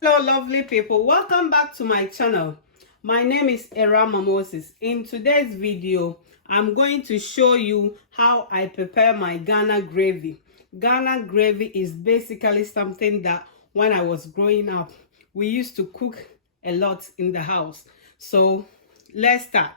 Hello lovely people, welcome back to my channel. My name is Erama Moses. In today's video I'm going to show you how I prepare my Ghana gravy. Ghana gravy is basically something that when I was growing up we used to cook a lot in the house. So let's start.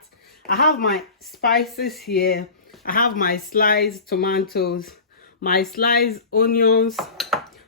I have my spices here. I have my sliced tomatoes, my sliced onions,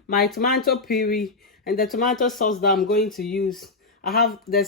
my tomato puree, and the tomato sauce that I'm going to use. I have the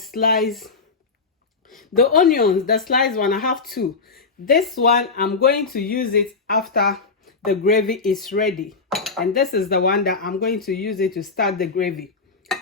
onions, the sliced one. I have two. This one I'm going to use it after the gravy is ready, and this is the one that I'm going to use it to start the gravy.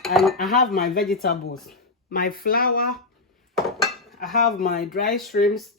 And I have my vegetables, my flour, I have my dry shrimps,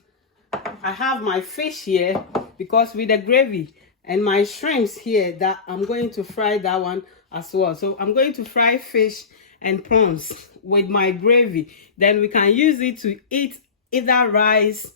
I have my fish here because with the gravy, and my shrimps here that I'm going to fry that one as well. So I'm going to fry fish and prawns with my gravy. Then we can use it to eat either rice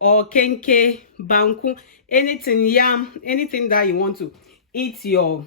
or kenke, banku, anything, yam, anything that you want to eat your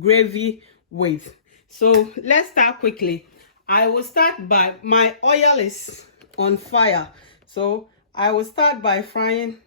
gravy with. So let's start quickly. I will start by, my oil is on fire, so I will start by frying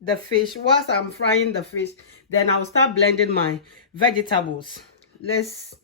the fish. Whilst I'm frying the fish, then I'll start blending my vegetables. Let's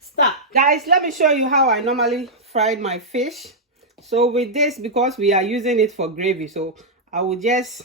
start. Guys, let me show you how I normally fried my fish. So with this, because we are using it for gravy, so I will just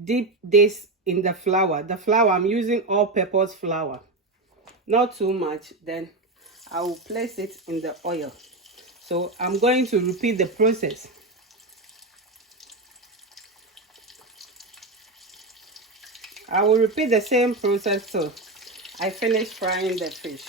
dip this in the flour. The flour, I'm using all-purpose flour, not too much. Then I will place it in the oil. So I'm going to repeat the process. I will repeat the same process till I finish frying the fish.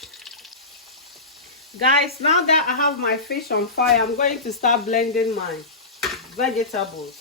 Guys, now that I have my fish on fire, I'm going to start blending my vegetables.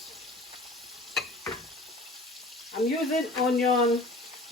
I'm using onion,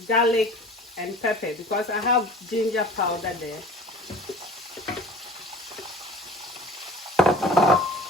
garlic, and pepper because I have ginger powder there.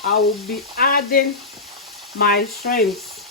I will be adding my shrimps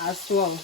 as well.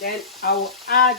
Then I will add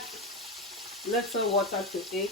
little water to it.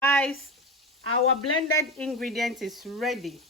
Guys, our blended ingredient is ready.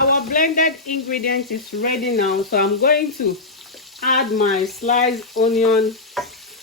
Our blended ingredient is ready now. So I'm going to add my sliced onion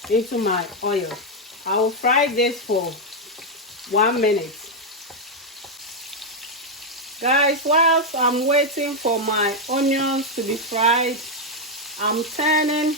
into my oil. I will fry this for 1 minute. Guys, whilst I'm waiting for my onions to be fried, I'm turning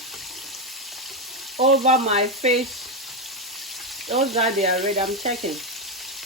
over my fish. Those that they are ready, I'm checking.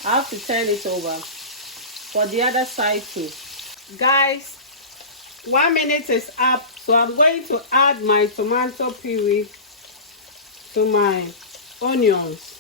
I have to turn it over for the other side too. Guys, 1 minute is up, so I'm going to add my tomato puree to my onions.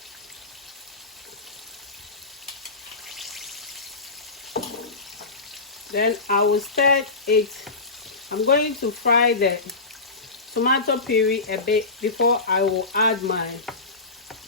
Then I will stir it. I'm going to fry the tomato puree a bit before I will add my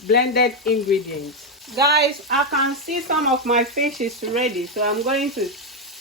blended ingredients. Guys, I can see some of my fish is ready, so I'm going to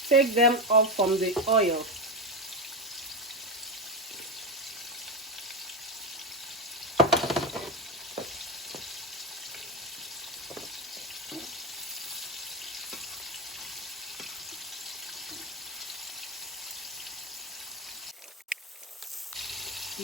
take them off from the oil.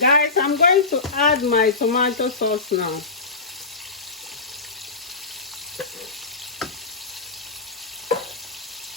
Guys, I'm going to add my tomato sauce now.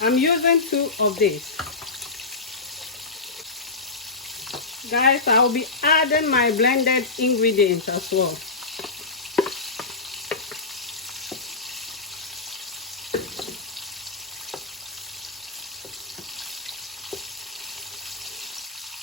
I'm using 2 of these. Guys, I'll be adding my blended ingredients as well.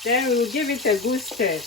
Then we'll give it a good stir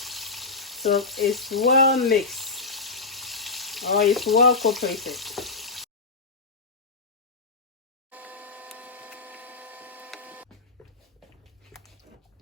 so it's well mixed, or it's well cooperated.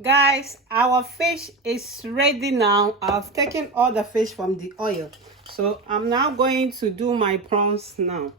Guys, our fish is ready now. I've taken all the fish from the oil, so I'm now going to do my prawns now.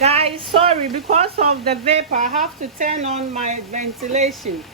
Guys, sorry, because of the vapor, I have to turn on my ventilation.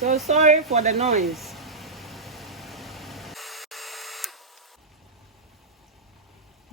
So sorry for the noise.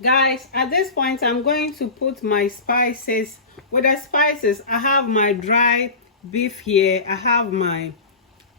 Guys, at this point, I'm going to put my spices. With the spices, I have my dry beef here. I have my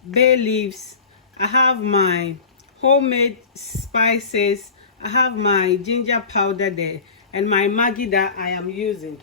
bay leaves. I have my homemade spices. I have my ginger powder there. And my Maggie that I am using.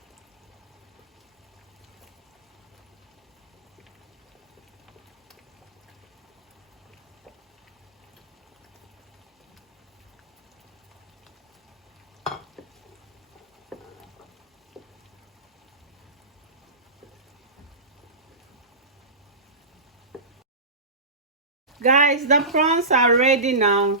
Guys, the prawns are ready now,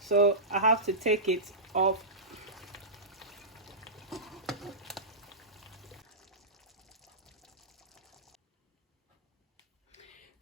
so I have to take it off.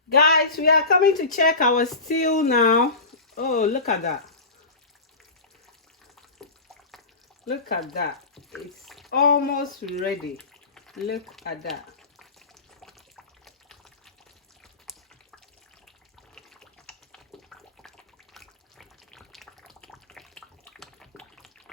Guys, we are coming to check our stew now. Oh, look at that. Look at that. It's almost ready. Look at that.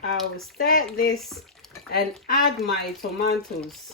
I will stir this and add my tomatoes.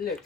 Look.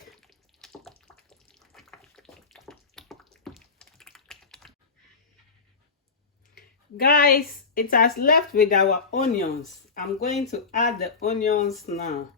Guys, it has left with our onions. I'm going to add the onions now.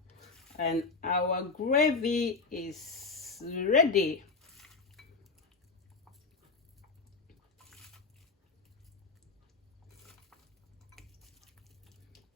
And our gravy is ready.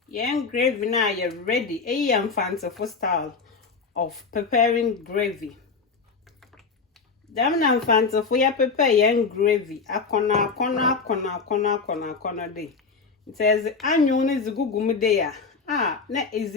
Young gravy now you're ready. A young fanciful style of preparing gravy. Damn na fanciful ya prepare young gravy. Akona day. It says onion is gugu there. Ah, na is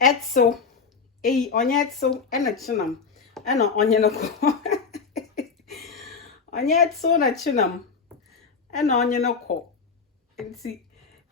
etso. Onyetso and a chinam. And onion onyetso na chinam. And onion ko.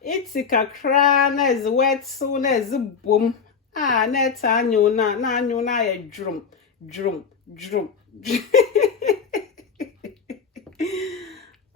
It's a kakra na is wet so na is boom. Ah, net anyo na ya drum.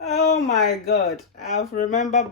Oh my God, I've remember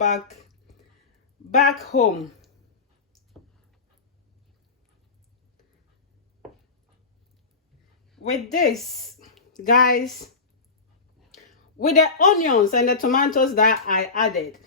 back home. With this, guys, with the onions and the tomatoes that I added,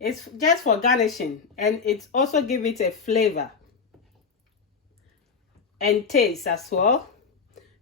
it's just for garnishing, and it also give it a flavor and taste as well.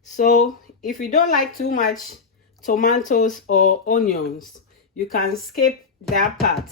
So if you don't like too much tomatoes or onions, you can skip that part.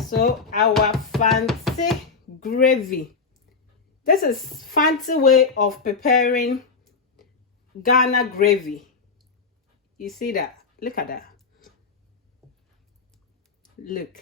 So our fancy gravy. This is fancy way of preparing Ghana gravy. You see that? Look at that. Look.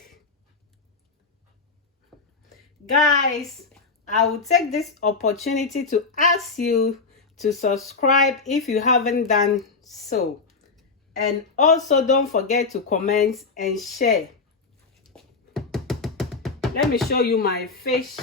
Guys, I will take this opportunity to ask you to subscribe if you haven't done so. And also don't forget to comment and share. Let me show you my fish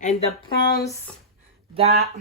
and the prawns that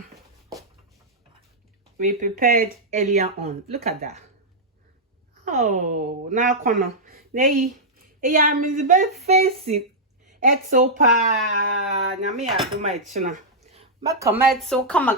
we prepared earlier on. Look at that. Oh, now come on. Nay, I'm in the face it. It's so pa. Nyame ya do my china. Ma come so come on.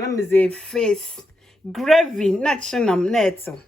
Let me say face gravy na chinam neto.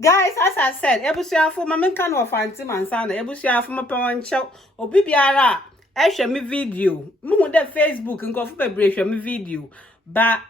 Guys, as I said, ebusuafo ma menka no fanti mansa na ebusuafo ma pawoncho obi biara ehwe me video. Mu de Facebook nkofo bebre hwe me video. Ba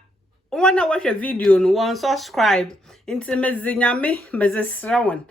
wanna watch a video no one subscribe into mezinyame mezesrawon.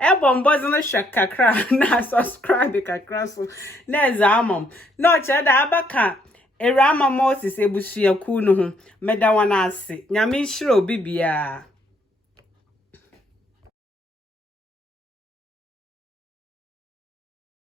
Ebombozi no shakakra na subscribe kakra so na zamam. No cheda abaka erama Moses ebusuaku no ho meda wana ase. Nyame hire obi bia.